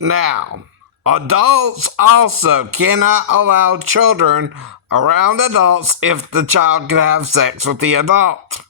Now, adults also cannot allow children around adults if the child can have sex with the adult.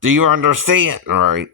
Do you understand, right?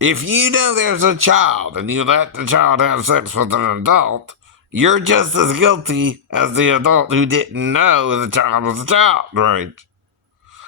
If you know there's a child and you let the child have sex with an adult, you're just as guilty as the adult who didn't know the child was a child, right?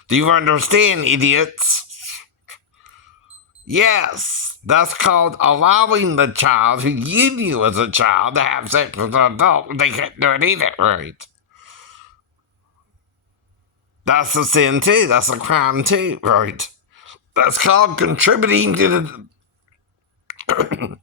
Do you understand, idiots? Yes, that's called allowing the child who you knew as a child to have sex with an adult. They couldn't do it either, right? That's a sin too. That's a crime too, right? That's called contributing to the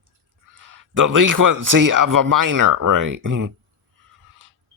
delinquency of a minor, right?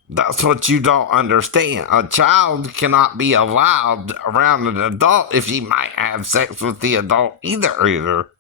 That's what you don't understand. A child cannot be allowed around an adult if he might have sex with the adult either.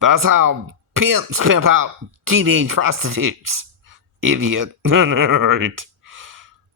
That's how pimps pimp out teenage prostitutes. Idiot. Right.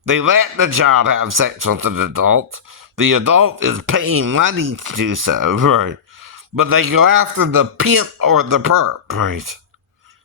They let the child have sex with an adult. The adult is paying money to do so, right? But they go after the pimp or the perp, right?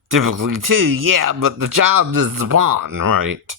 Typically, too, yeah, but the child is the pawn, right?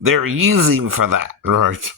They're using for that, right?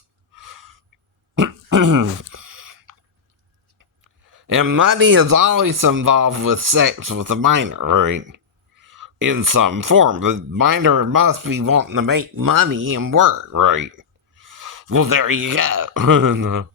And money is always involved with sex with a minor, right? In some form. The minor must be wanting to make money and work, right? Well, there you go.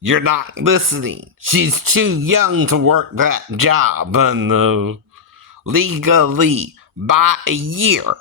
You're not listening. She's too young to work that job, legally by a year.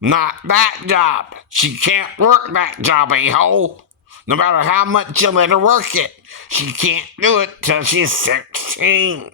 Not that job. She can't work that job, a-hole. No matter how much you let her work it, she can't do it till she's 16.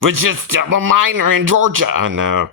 Which is still a minor in Georgia, I know.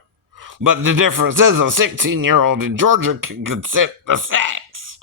But the difference is a 16-year-old in Georgia can consent to sex.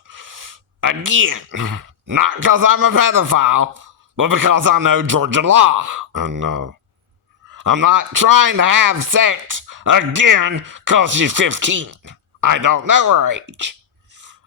Again, not because I'm a pedophile, but because I know Georgia law. I know. I'm not trying to have sex again because she's 15. I don't know her age.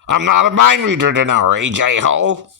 I'm not a mind reader to know her age, a-hole.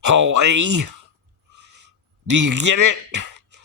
Hole A. Do you get it?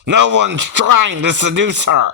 No one's trying to seduce her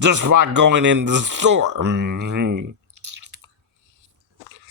just by going into the store. Mm-hmm.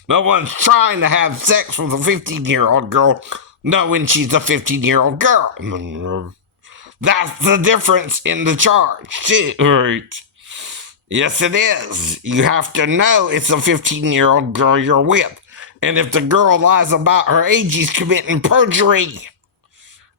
No one's trying to have sex with a 15-year-old girl knowing she's a 15-year-old girl. Mm-hmm. That's the difference in the charge, too. Right. Yes, it is. You have to know it's a 15-year-old girl you're with. And if the girl lies about her age, she's committing purgery.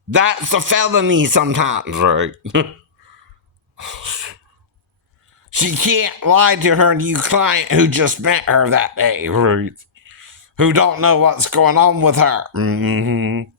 That's a felony sometimes, right? She can't lie to her new client who just met her that day, right? Who don't know what's going on with her. Mm-hmm.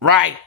Right.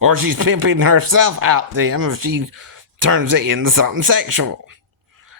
Or she's pimping herself out to him if she turns it into something sexual.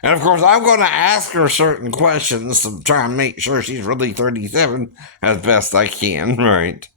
And of course, I'm going to ask her certain questions to try and make sure she's really 37 as best I can, right?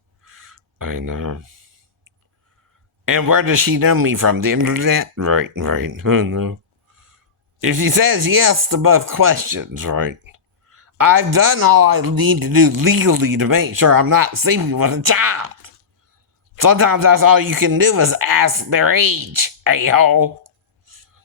I know. And where does she know me from? The internet? Right. Oh, no. If she says yes to both questions, right? I've done all I need to do legally to make sure I'm not sleeping with a child. Sometimes that's all you can do is ask their age, a-hole.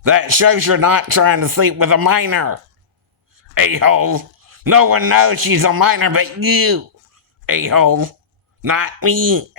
That shows you're not trying to sleep with a minor, a-hole. No one knows she's a minor but you, a-hole. Not me.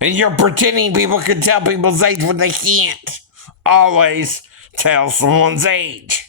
And you're pretending people can tell people's age when they can't. Always tell someone's age.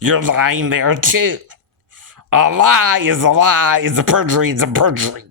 You're lying there too. A lie is a lie, is a perjury is a perjury.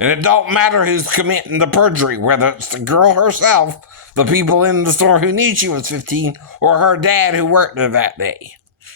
And it don't matter who's committing the perjury, whether it's the girl herself, the people in the store who knew she was 15, or her dad who worked there that day.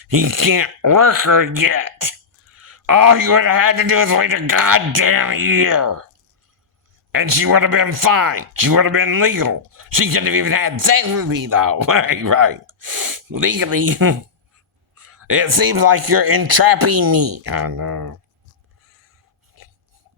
He can't work her yet. All he would have had to do is wait a goddamn year. And she would have been fine. She would have been legal. She couldn't have even had sex with me, though. Right. Legally. It seems like you're entrapping me. I know.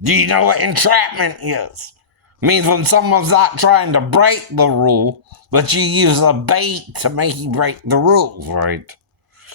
Do you know what entrapment is? It means when someone's not trying to break the rule, but you use a bait to make you break the rules, right?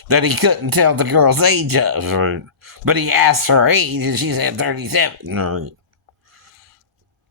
that he couldn't tell the girl's age of, right? But he asked her age and she said 37, right?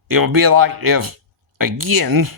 It would be like if, again,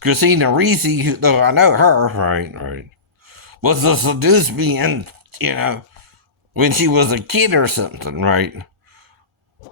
Christina Ricci, though I know her, right, was to seduce me and, when she was a kid or something, right?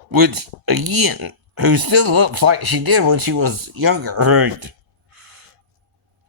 Which, again, who still looks like she did when she was younger, right?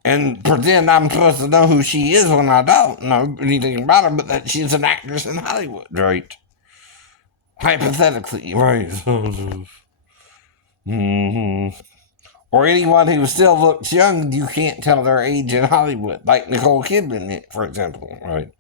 And pretend I'm supposed to know who she is when I don't know anything about her, but that she's an actress in Hollywood, right? Hypothetically, right? Or anyone who still looks young, you can't tell their age in Hollywood, like Nicole Kidman, for example, right?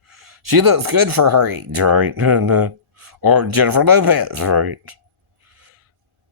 She looks good for her age, right? Or Jennifer Lopez, right?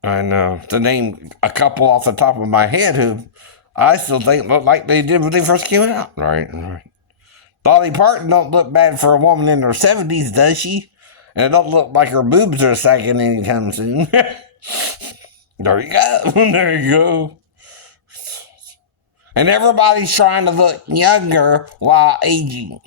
I know. To name a couple off the top of my head who I still think look like they did when they first came out, right. Dolly Parton don't look bad for a woman in her 70s, does she? And it don't look like her boobs are sagging anytime soon. There you go. There you go. And everybody's trying to look younger while aging.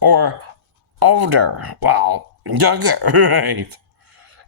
Or older while younger, right?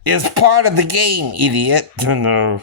It's part of the game, idiot. No.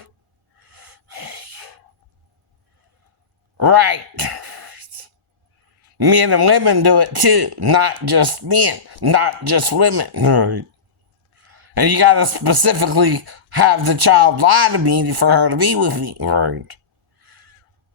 Right. Men and women do it too. Not just men. Not just women. Right. And you gotta specifically have the child lie to me for her to be with me. Right.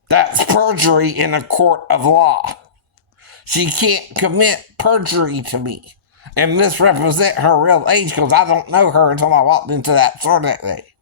That's perjury in a court of law. She can't commit perjury to me and misrepresent her real age because I don't know her until I walked into that store that day.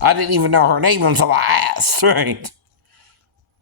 I didn't even know her name until I asked, right?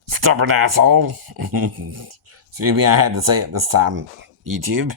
Stubborn asshole. Excuse me, I had to say it this time, YouTube.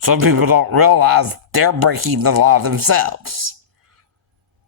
Some people don't realize they're breaking the law themselves.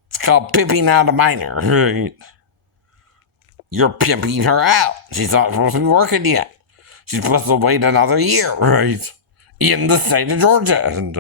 It's called pimping out a minor, right? You're pimping her out. She's not supposed to be working yet. She's supposed to wait another year, right? In the state of Georgia. And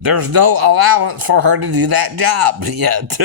there's no allowance for her to do that job yet.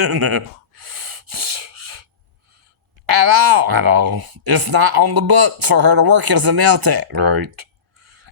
At all. It's not on the books for her to work as a nail tech, right?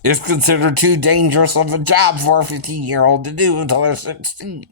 It's considered too dangerous of a job for a 15-year-old to do until they're 16.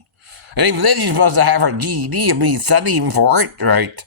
And even then, she's supposed to have her GED and be studying for it, right?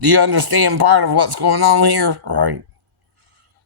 Do you understand part of what's going on here? Right.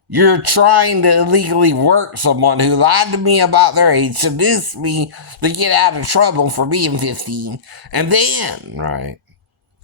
You're trying to illegally work someone who lied to me about their age, seduced me to get out of trouble for being 15, and then, right,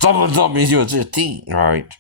someone told me she was 15, right,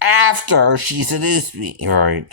after she seduced me, right.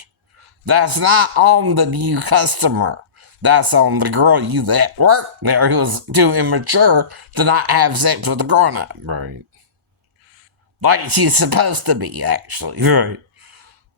That's not on the new customer. That's on the girl you let work there who was too immature to not have sex with a grown-up, right. Like she's supposed to be, actually. Right.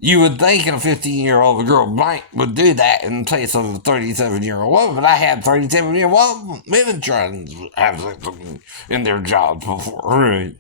You would think a 15-year-old girl would do that in place of a 37-year-old woman, but I had 37-year-old women trying to have sex with me in their jobs before, right?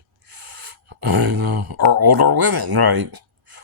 Or older women, right?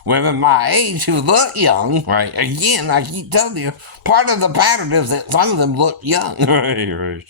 Women my age who look young, right? Again, I keep telling you, part of the pattern is that some of them look young, right.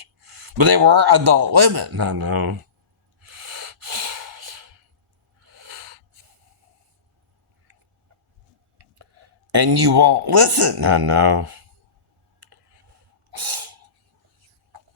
But they were adult women, I know. And you won't listen, I know.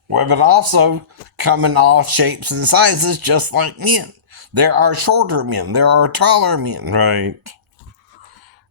Women also come in all shapes and sizes just like men. There are shorter men, there are taller men, right?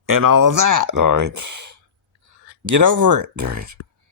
And all of that, right? Get over it, right?